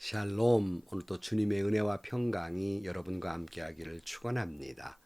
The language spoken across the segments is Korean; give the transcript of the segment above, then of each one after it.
샬롬, 오늘도 주님의 은혜와 평강이 여러분과 함께하기를 축원합니다.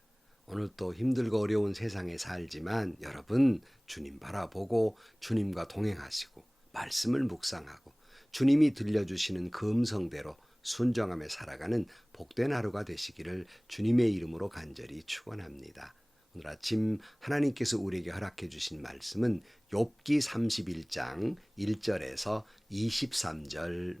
오늘도 힘들고 어려운 세상에 살지만 여러분 주님 바라보고 주님과 동행하시고 말씀을 묵상하고 주님이 들려주시는 그 음성대로 순종하며 살아가는 복된 하루가 되시기를 주님의 이름으로 간절히 축원합니다. 오늘 아침 하나님께서 우리에게 허락해 주신 말씀은 욥기 31장 1절에서 23절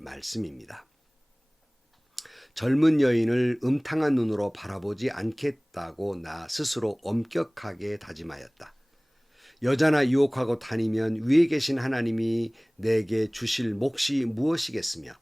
말씀입니다. 젊은 여인을 음탕한 눈으로 바라보지 않겠다고 나 스스로 엄격하게 다짐하였다. 여자나 유혹하고 다니면 위에 계신 하나님이 내게 주실 몫이 무엇이겠으며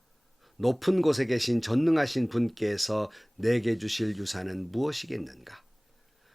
높은 곳에 계신 전능하신 분께서 내게 주실 유산은 무엇이겠는가?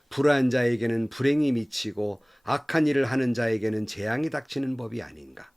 불의한 자에게는 불행이 미치고 악한 일을 하는 자에게는 재앙이 닥치는 법이 아닌가?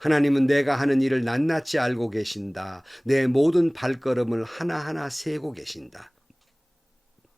하나님은 내가 하는 일을 낱낱이 알고 계신다. 내 모든 발걸음을 하나하나 세고 계신다.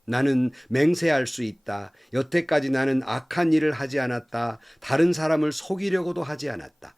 나는 맹세할 수 있다. 여태까지 나는 악한 일을 하지 않았다. 다른 사람을 속이려고도 하지 않았다.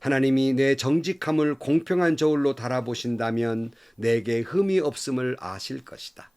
하나님이 내 정직함을 공평한 저울로 달아보신다면 내게 흠이 없음을 아실 것이다.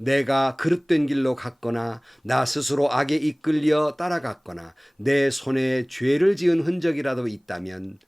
내가 그릇된 길로 갔거나 나 스스로 악에 이끌려 따라갔거나 내 손에 죄를 지은 흔적이라도 있다면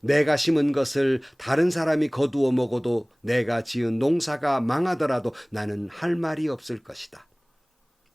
내가 심은 것을 다른 사람이 거두어 먹어도 내가 지은 농사가 망하더라도 나는 할 말이 없을 것이다.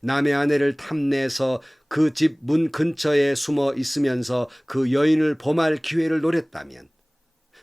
남의 아내를 탐내서 그 집 문 근처에 숨어 있으면서 그 여인을 범할 기회를 노렸다면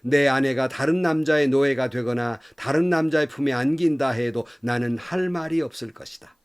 내 아내가 다른 남자의 노예가 되거나 다른 남자의 품에 안긴다 해도 나는 할 말이 없을 것이다.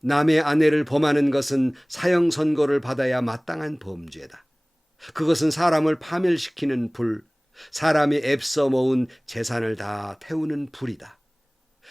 남의 아내를 범하는 것은 사형 선고를 받아야 마땅한 범죄다. 그것은 사람을 파멸시키는 불, 사람이 애써 모은 재산을 다 태우는 불이다.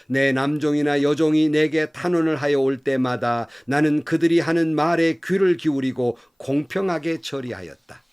내 남종이나 여종이 내게 탄원을 하여 올 때마다 나는 그들이 하는 말에 귀를 기울이고 공평하게 처리하였다.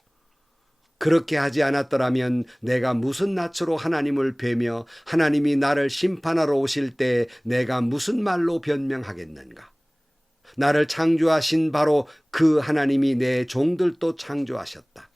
그렇게 하지 않았더라면 내가 무슨 낯으로 하나님을 뵈며 하나님이 나를 심판하러 오실 때 내가 무슨 말로 변명하겠는가? 나를 창조하신 바로 그 하나님이 내 종들도 창조하셨다.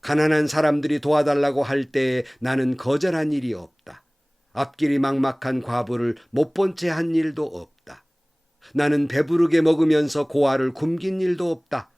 가난한 사람들이 도와달라고 할 때 나는 거절한 일이 없다. 앞길이 막막한 과부를 못 본 채 한 일도 없다. 나는 배부르게 먹으면서 고아를 굶긴 일도 없다.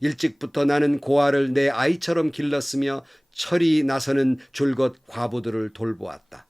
일찍부터 나는 고아를 내 아이처럼 길렀으며 철이 나서는 줄곧 과부들을 돌보았다.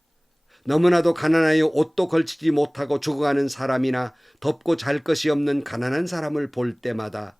너무나도 가난하여 옷도 걸치지 못하고 죽어가는 사람이나 덮고 잘 것이 없는 가난한 사람을 볼 때마다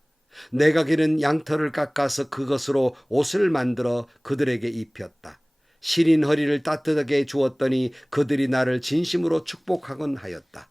내가 기른 양털을 깎아서 그것으로 옷을 만들어 그들에게 입혔다. 시린 허리를 따뜻하게 주었더니 그들이 나를 진심으로 축복하곤 하였다.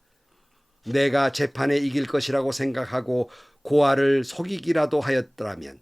내가 재판에 이길 것이라고 생각하고 고아를 속이기라도 하였더라면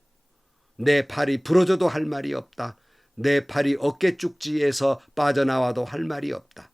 내 팔이 부러져도 할 말이 없다. 내 팔이 어깨축지에서 빠져나와도 할 말이 없다.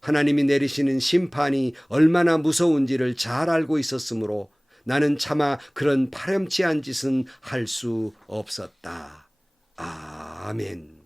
하나님이 내리시는 심판이 얼마나 무서운지를 잘 알고 있었으므로 나는 차마 그런 파렴치한 짓은 할 수 없었다. 아멘.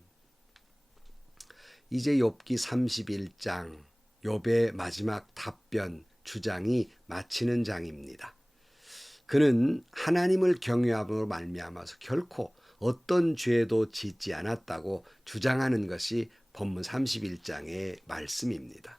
이제 욥기 31장 욥의 마지막 답변 주장이 마치는 장입니다. 그는 하나님을 경외함으로 말미암아서 결코 어떤 죄도 짓지 않았다고 주장하는 것이 본문 31장의 말씀입니다.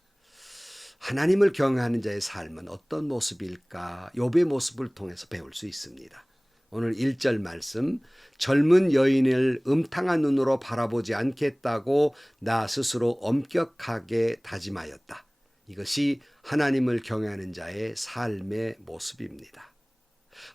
하나님을 경외하는 자의 삶은 어떤 모습일까? 욥의 모습을 통해서 배울 수 있습니다. 오늘 1절 말씀, 젊은 여인을 음탕한 눈으로 바라보지 않겠다고 나 스스로 엄격하게 다짐하였다. 이것이 하나님을 경외하는 자의 삶의 모습입니다.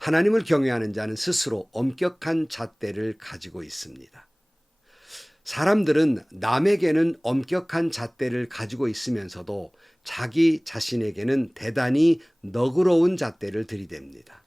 하나님을 경외하는 자는 스스로 엄격한 잣대를 가지고 있습니다. 사람들은 남에게는 엄격한 잣대를 가지고 있으면서도 자기 자신에게는 대단히 너그러운 잣대를 들이댑니다.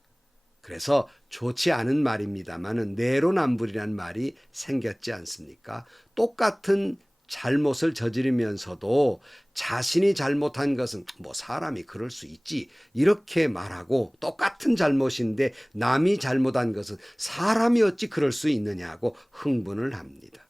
그래서 좋지 않은 말입니다만 내로남불이라는 말이 생겼지 않습니까? 똑같은 잘못을 저지르면서도 자신이 잘못한 것은 사람이 그럴 수 있지 이렇게 말하고 똑같은 잘못인데 남이 잘못한 것은 사람이 어찌 그럴 수 있느냐고 흥분을 합니다.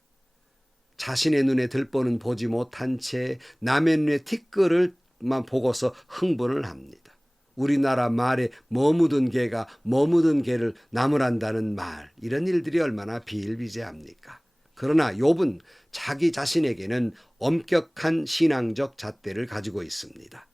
자신의 눈에 들보는 보지 못한 채 남의 눈에 티끌을만 보고서 흥분을 합니다. 우리나라 말에 뭐 묻은 개가 뭐 묻은 개를 나무란다는 말, 이런 일들이 얼마나 비일비재합니까? 그러나 욥은 자기 자신에게는 엄격한 신앙적 잣대를 가지고 있습니다.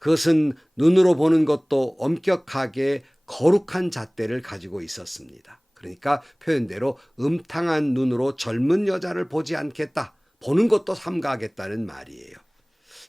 그것은 눈으로 보는 것도 엄격하게 거룩한 잣대를 가지고 있었습니다. 그러니까 표현대로 음탕한 눈으로 젊은 여자를 보지 않겠다. 보는 것도 삼가하겠다는 말이에요.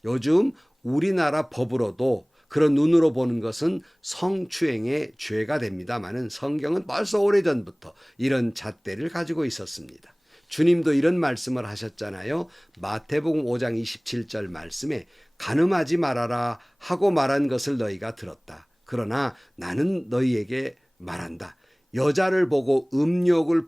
요즘 우리나라 법으로도 그런 눈으로 보는 것은 성추행의 죄가 됩니다마는 성경은 벌써 오래전부터 이런 잣대를 가지고 있었습니다. 주님도 이런 말씀을 하셨잖아요. 마태복음 5장 27절 말씀에 간음하지 말아라 하고 말한 것을 너희가 들었다. 그러나 나는 너희에게 말한다. 여자를 보고 음욕을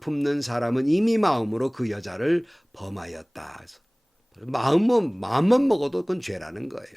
품는 사람은 이미 마음으로 그 여자를 범하였다. 마음만 먹어도 그건 죄라는 거예요.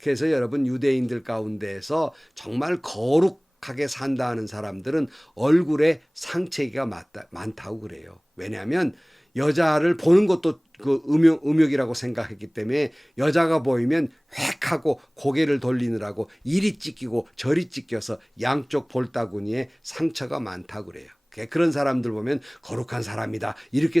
그래서 여러분 유대인들 가운데에서 정말 거룩하게 산다 하는 사람들은 얼굴에 상처가 많다고 그래요. 왜냐하면 여자를 보는 것도 그 음욕이라고 생각했기 때문에 여자가 보이면 획 하고 고개를 돌리느라고 이리 찢기고 저리 찢겨서 양쪽 볼따구니에 상처가 많다고 그래요. 그런 사람들 보면 거룩한 사람이다 이렇게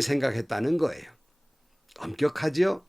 생각했다는 거예요. 엄격하지요?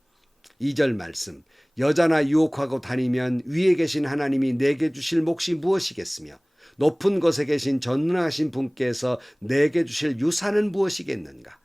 2절 말씀. 여자나 유혹하고 다니면 위에 계신 하나님이 내게 주실 몫이 무엇이겠으며 높은 곳에 계신 전능하신 분께서 내게 주실 유산은 무엇이겠는가?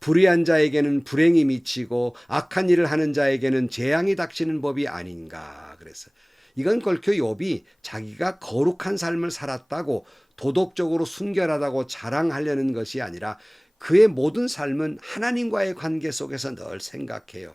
불의한 자에게는 불행이 미치고 악한 일을 하는 자에게는 재앙이 닥치는 법이 아닌가. 그래서 이건 걸켜 욥이 자기가 거룩한 삶을 살았다고 도덕적으로 순결하다고 자랑하려는 것이 아니라 그의 모든 삶은 하나님과의 관계 속에서 늘 생각해요.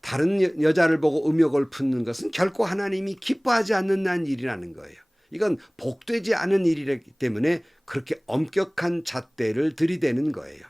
다른 여자를 보고 음욕을 품는 것은 결코 하나님이 기뻐하지 않는 일이라는 거예요. 이건 복되지 않은 일이기 때문에 그렇게 엄격한 잣대를 들이대는 거예요.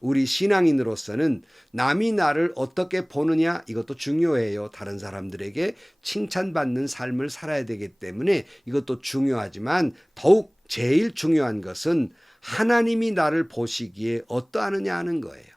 우리 신앙인으로서는 남이 나를 어떻게 보느냐 이것도 중요해요. 다른 사람들에게 칭찬받는 삶을 살아야 되기 때문에 이것도 중요하지만 더욱 제일 중요한 것은 하나님이 나를 보시기에 어떠하느냐 하는 거예요.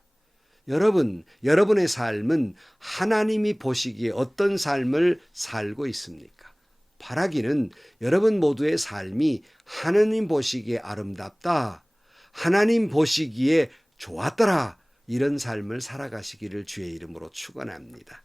여러분의 삶은 하나님이 보시기에 어떤 삶을 살고 있습니까? 바라기는 여러분 모두의 삶이 하나님 보시기에 아름답다. 하나님 보시기에 좋았더라. 이런 삶을 살아가시기를 주의 이름으로 축원합니다.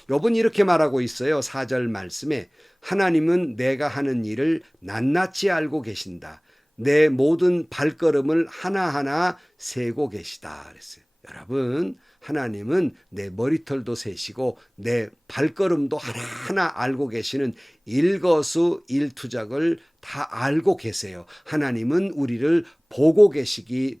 욥은 이렇게 말하고 있어요. 4절 말씀에 하나님은 내가 하는 일을 낱낱이 알고 계신다. 내 모든 발걸음을 하나하나 세고 계시다. 그랬어요. 여러분, 하나님은 내 머리털도 세시고 내 발걸음도 하나하나 알고 계시는 일거수일투족을 다 알고 계세요. 하나님은 우리를 보고 계시기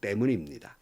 때문입니다.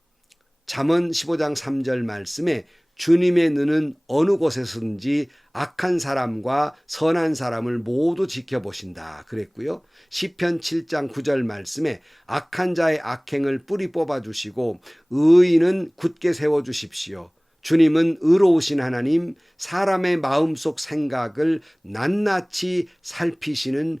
잠언 15장 3절 말씀에 주님의 눈은 어느 곳에서든지 악한 사람과 선한 사람을 모두 지켜보신다 그랬고요. 시편 7장 9절 말씀에 악한 자의 악행을 뿌리 뽑아주시고 의인은 굳게 세워주십시오. 주님은 의로우신 하나님, 사람의 마음속 생각을 낱낱이 살피시는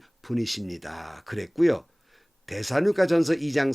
분이십니다 그랬고요. 데살로니가전서 2장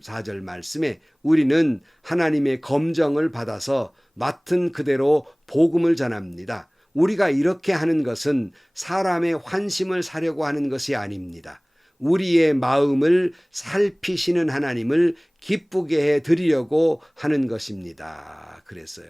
4절 말씀에 우리는 하나님의 검정을 받아서 맡은 그대로 복음을 전합니다. 우리가 이렇게 하는 것은 사람의 환심을 사려고 하는 것이 아닙니다. 우리의 마음을 살피시는 하나님을 기쁘게 해 드리려고 하는 것입니다. 그랬어요.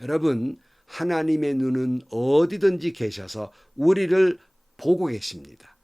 여러분, 하나님의 눈은 어디든지 계셔서 우리를 보고 계십니다.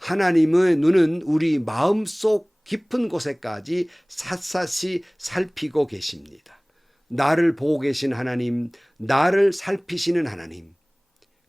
하나님의 눈은 우리 마음속 깊은 곳에까지 샅샅이 살피고 계십니다. 나를 보고 계신 하나님, 나를 살피시는 하나님,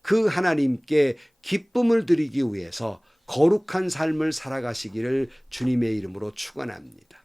그 하나님께 기쁨을 드리기 위해서 거룩한 삶을 살아가시기를 주님의 이름으로 축원합니다.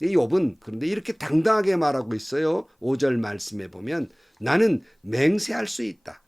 욥은 그런데 이렇게 당당하게 말하고 있어요. 5절 말씀에 보면 나는 맹세할 수 있다.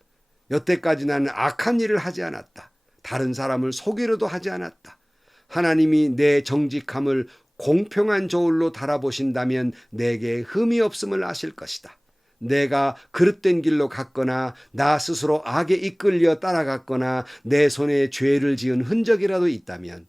여태까지 나는 악한 일을 하지 않았다. 다른 사람을 속이려도 하지 않았다. 하나님이 내 정직함을 공평한 저울로 달아보신다면 내게 흠이 없음을 아실 것이다. 내가 그릇된 길로 갔거나 나 스스로 악에 이끌려 따라갔거나 내 손에 죄를 지은 흔적이라도 있다면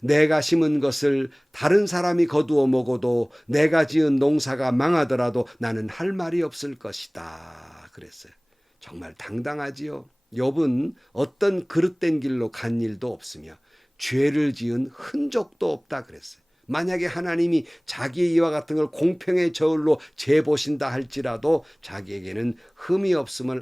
내가 심은 것을 다른 사람이 거두어 먹어도 내가 지은 농사가 망하더라도 나는 할 말이 없을 것이다. 그랬어요. 정말 당당하지요. 욥은 어떤 그릇된 길로 간 일도 없으며 죄를 지은 흔적도 없다 그랬어요. 만약에 하나님이 자기의 이와 같은 걸 공평의 저울로 재보신다 할지라도 자기에게는 흠이 없음을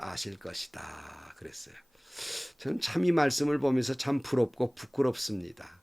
아실 것이다 그랬어요. 저는 참 이 말씀을 보면서 참 부럽고 부끄럽습니다.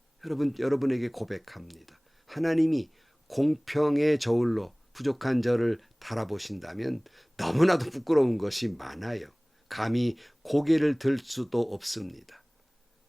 여러분에게 고백합니다. 하나님이 공평의 저울로 부족한 저를 달아보신다면 너무나도 부끄러운 것이 많아요. 감히 고개를 들 수도 없습니다.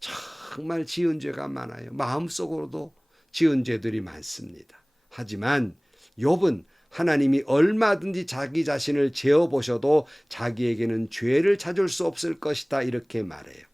정말 지은 죄가 많아요. 마음속으로도 지은 죄들이 많습니다. 하지만 욥은 하나님이 얼마든지 자기 자신을 재어보셔도 자기에게는 죄를 찾을 수 없을 것이다 이렇게 말해요.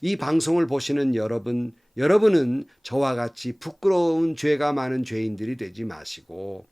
이 방송을 보시는 여러분은 저와 같이 부끄러운 죄가 많은 죄인들이 되지 마시고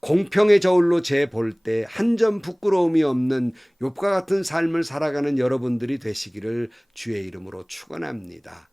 공평의 저울로 재볼 때 한 점 부끄러움이 없는 욥과 같은 삶을 살아가는 여러분들이 되시기를 주의 이름으로 축원합니다.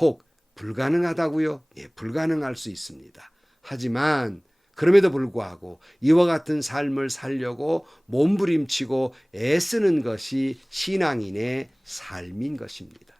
혹 불가능하다고요? 예, 불가능할 수 있습니다. 하지만 그럼에도 불구하고 이와 같은 삶을 살려고 몸부림치고 애쓰는 것이 신앙인의 삶인 것입니다.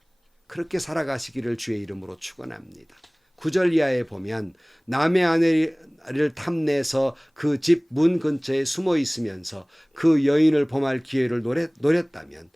그렇게 살아가시기를 주의 이름으로 축원합니다. 9절 이하에 보면 남의 아내를 탐내서 그 집 문 근처에 숨어 있으면서 그 여인을 범할 기회를 노렸다면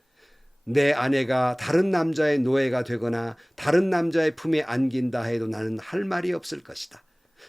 내 아내가 다른 남자의 노예가 되거나 다른 남자의 품에 안긴다 해도 나는 할 말이 없을 것이다.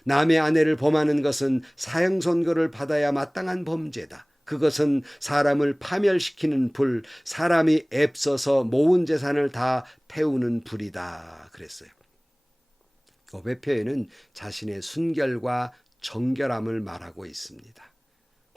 남의 아내를 범하는 것은 사형 선고를 받아야 마땅한 범죄다. 그것은 사람을 파멸시키는 불, 사람이 애써서 모은 재산을 다 태우는 불이다 그랬어요. 욥의 표현은 자신의 순결과 정결함을 말하고 있습니다.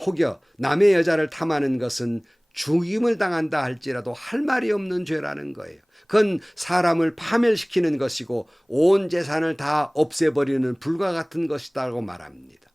혹여 남의 여자를 탐하는 것은 죽임을 당한다 할지라도 할 말이 없는 죄라는 거예요. 그건 사람을 파멸시키는 것이고 온 재산을 다 없애버리는 불과 같은 것이다고 말합니다.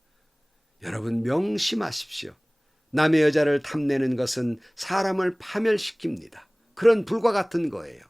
여러분 명심하십시오. 남의 여자를 탐내는 것은 사람을 파멸시킵니다. 그런 불과 같은 거예요.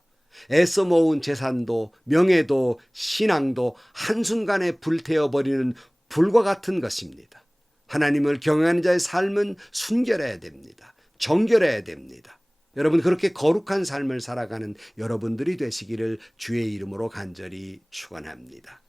애써 모은 재산도 명예도 신앙도 한순간에 불태워버리는 불과 같은 것입니다. 하나님을 경외하는 자의 삶은 순결해야 됩니다. 정결해야 됩니다. 여러분 그렇게 거룩한 삶을 살아가는 여러분들이 되시기를 주의 이름으로 간절히 축원합니다.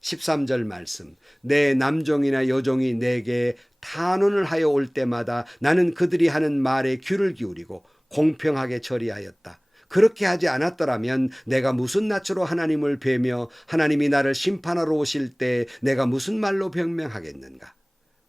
13절 말씀 내 남종이나 여종이 내게 탄원을 하여 올 때마다 나는 그들이 하는 말에 귀를 기울이고 공평하게 처리하였다. 그렇게 하지 않았더라면 내가 무슨 낯으로 하나님을 뵈며 하나님이 나를 심판하러 오실 때 내가 무슨 말로 변명하겠는가.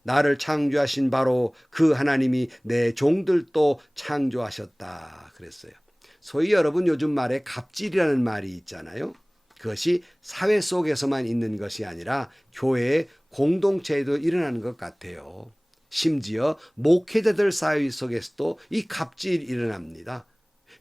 나를 창조하신 바로 그 하나님이 내 종들도 창조하셨다 그랬어요. 소위 여러분 요즘 말에 갑질이라는 말이 있잖아요. 그것이 사회 속에서만 있는 것이 아니라 교회 공동체에도 일어나는 것 같아요. 심지어 목회자들 사회 속에서도 이 갑질이 일어납니다.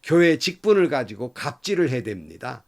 교회 직분을 가지고 갑질을 해댑니다.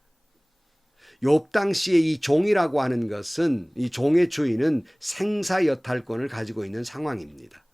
욥 당시에 이 종이라고 하는 것은 이 종의 주인은 생사 여탈권을 가지고 있는 상황입니다.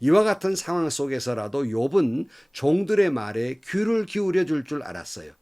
이와 같은 상황 속에서라도 욥은 종들의 말에 귀를 기울여 줄 줄 알았어요.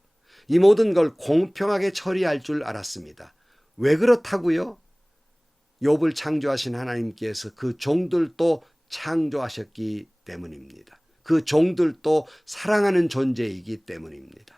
이 모든 걸 공평하게 처리할 줄 알았습니다. 왜 그렇다고요? 욥을 창조하신 하나님께서 그 종들도 창조하셨기 때문입니다. 그 종들도 사랑하는 존재이기 때문입니다.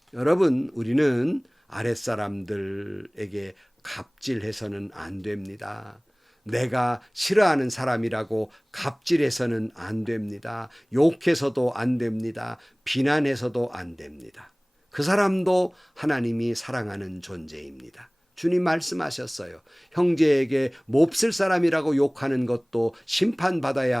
여러분, 우리는 아랫사람들에게 갑질해서는 안 됩니다. 내가 싫어하는 사람이라고 갑질해서는 안 됩니다. 욕해서도 안 됩니다. 비난해서도 안 됩니다. 그 사람도 하나님이 사랑하는 존재입니다. 주님 말씀하셨어요. 형제에게 몹쓸 사람이라고 욕하는 것도 심판받아야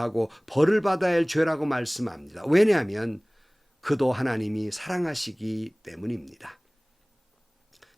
하고 벌을 받아야 할 죄라고 말씀합니다. 왜냐하면 그도 하나님이 사랑하시기 때문입니다.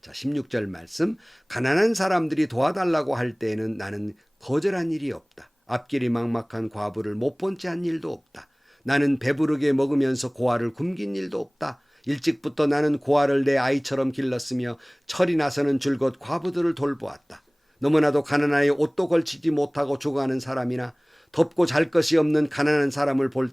자, 16절 말씀. 가난한 사람들이 도와달라고 할 때에는 나는 거절한 일이 없다. 앞길이 막막한 과부를 못 본 채 한 일도 없다. 나는 배부르게 먹으면서 고아를 굶긴 일도 없다. 일찍부터 나는 고아를 내 아이처럼 길렀으며 철이 나서는 줄곧 과부들을 돌보았다. 너무나도 가난하여 옷도 걸치지 못하고 죽어가는 사람이나 덮고 잘 것이 없는 가난한 사람을 볼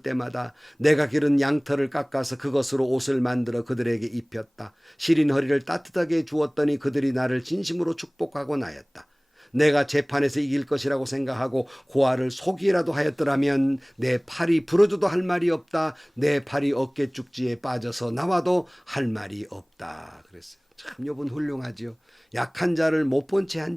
때마다 내가 기른 양털을 깎아서 그것으로 옷을 만들어 그들에게 입혔다. 시린 허리를 따뜻하게 주었더니 그들이 나를 진심으로 축복하고 나였다. 내가 재판에서 이길 것이라고 생각하고 고아를 속이라도 하였더라면 내 팔이 부러져도 할 말이 없다. 내 팔이 어깨 쭉지에 빠져서 나와도 할 말이 없다. 그랬어요. 참 욥은 훌륭하지요. 약한 자를 못 본 채 한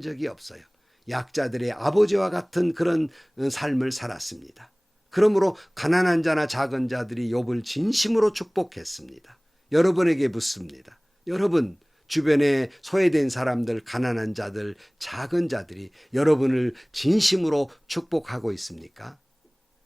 적이 없어요. 약자들의 아버지와 같은 그런 삶을 살았습니다. 그러므로 가난한 자나 작은 자들이 욥을 진심으로 축복했습니다. 여러분에게 묻습니다. 여러분 주변에 소외된 사람들, 가난한 자들, 작은 자들이 여러분을 진심으로 축복하고 있습니까?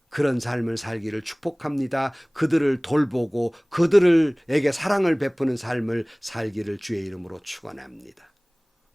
그런 삶을 살기를 축복합니다. 그들을 돌보고 그들에게 사랑을 베푸는 삶을 살기를 주의 이름으로 축원합니다.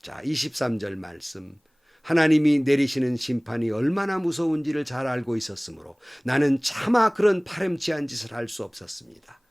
자, 23절 말씀. 하나님이 내리시는 심판이 얼마나 무서운지를 잘 알고 있었으므로 나는 차마 그런 파렴치한 짓을 할 수 없었습니다.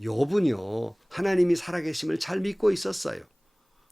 욥은요, 하나님이 살아계심을 잘 믿고 있었어요.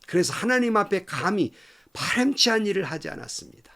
그래서 하나님 앞에 감히 파렴치한 일을 하지 않았습니다.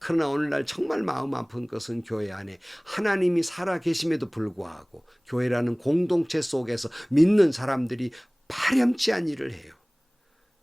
그러나 오늘날 정말 마음 아픈 것은 교회 안에 하나님이 살아계심에도 불구하고 교회라는 공동체 속에서 믿는 사람들이 파렴치한 일을 해요.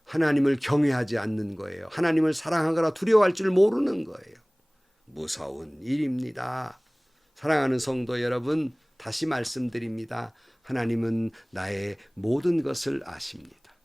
하나님을 경외하지 않는 거예요. 하나님을 사랑하거나 두려워할 줄 모르는 거예요. 무서운 일입니다. 사랑하는 성도 여러분, 다시 말씀드립니다. 하나님은 나의 모든 것을 아십니다.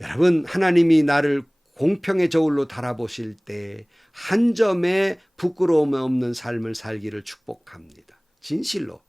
여러분, 하나님이 나를 공평의 저울로 달아보실 때 한 점의 부끄러움 없는 삶을 살기를 축복합니다. 진실로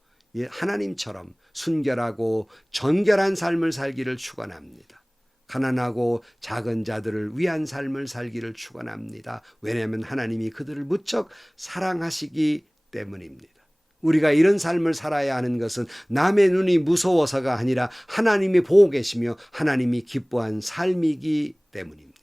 하나님처럼 순결하고 정결한 삶을 살기를 축원합니다. 가난하고 작은 자들을 위한 삶을 살기를 축원합니다. 왜냐하면 하나님이 그들을 무척 사랑하시기 때문입니다. 우리가 이런 삶을 살아야 하는 것은 남의 눈이 무서워서가 아니라 하나님이 보고 계시며 하나님이 기뻐한 삶이기 때문입니다.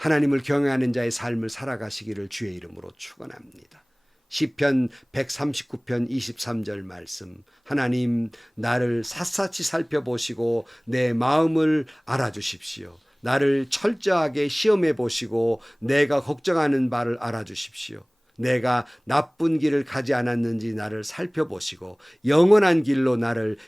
하나님을 경외하는 자의 삶을 살아가시기를 주의 이름으로 축원합니다. 시편 139편 23절 말씀. 하나님 나를 샅샅이 살펴보시고 내 마음을 알아주십시오. 나를 철저하게 시험해 보시고 내가 걱정하는 바를 알아주십시오. 내가 나쁜 길을 가지 않았는지 나를 살펴보시고 영원한 길로 나를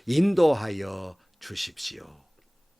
인도하여 주십시오.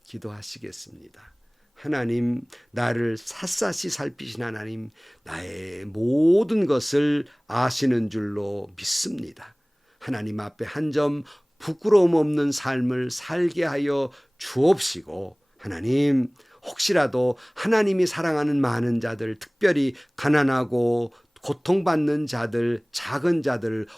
기도하시겠습니다. 하나님, 나를 샅샅이 살피신 하나님, 나의 모든 것을 아시는 줄로 믿습니다. 하나님 앞에 한 점 부끄러움 없는 삶을 살게 하여 주옵시고, 하나님, 혹시라도 하나님이 사랑하는 많은 자들, 특별히 가난하고 고통받는 자들, 작은 자들,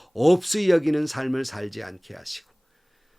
없이 여기는 삶을 살지 않게 하시고,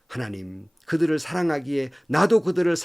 하나님, 그들을 사랑하기에 나도 그들을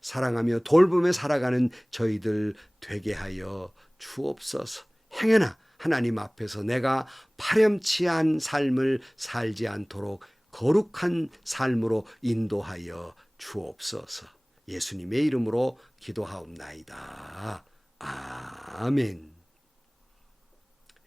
사랑하며 돌보며 살아가는 저희들 되게 하여 주옵소서. 행여나 하나님 앞에서 내가 파렴치한 삶을 살지 않도록 거룩한 삶으로 인도하여 주옵소서. 예수님의 이름으로 기도하옵나이다. 아멘.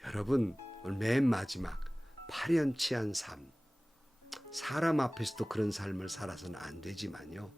여러분, 오늘 맨 마지막 파렴치한 삶. 사람 앞에서도 그런 삶을 살아서는 안 되지만요.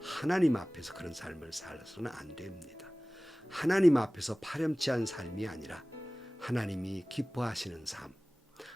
하나님 앞에서 그런 삶을 살아서는 안 됩니다. 하나님 앞에서 파렴치한 삶이 아니라 하나님이 기뻐하시는 삶,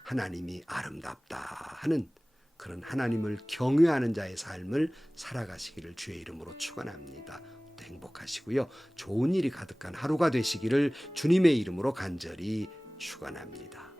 하나님이 아름답다 하는 그런 하나님을 경외하는 자의 삶을 살아가시기를 주의 이름으로 축원합니다. 행복하시고요. 좋은 일이 가득한 하루가 되시기를 주님의 이름으로 간절히 축원합니다.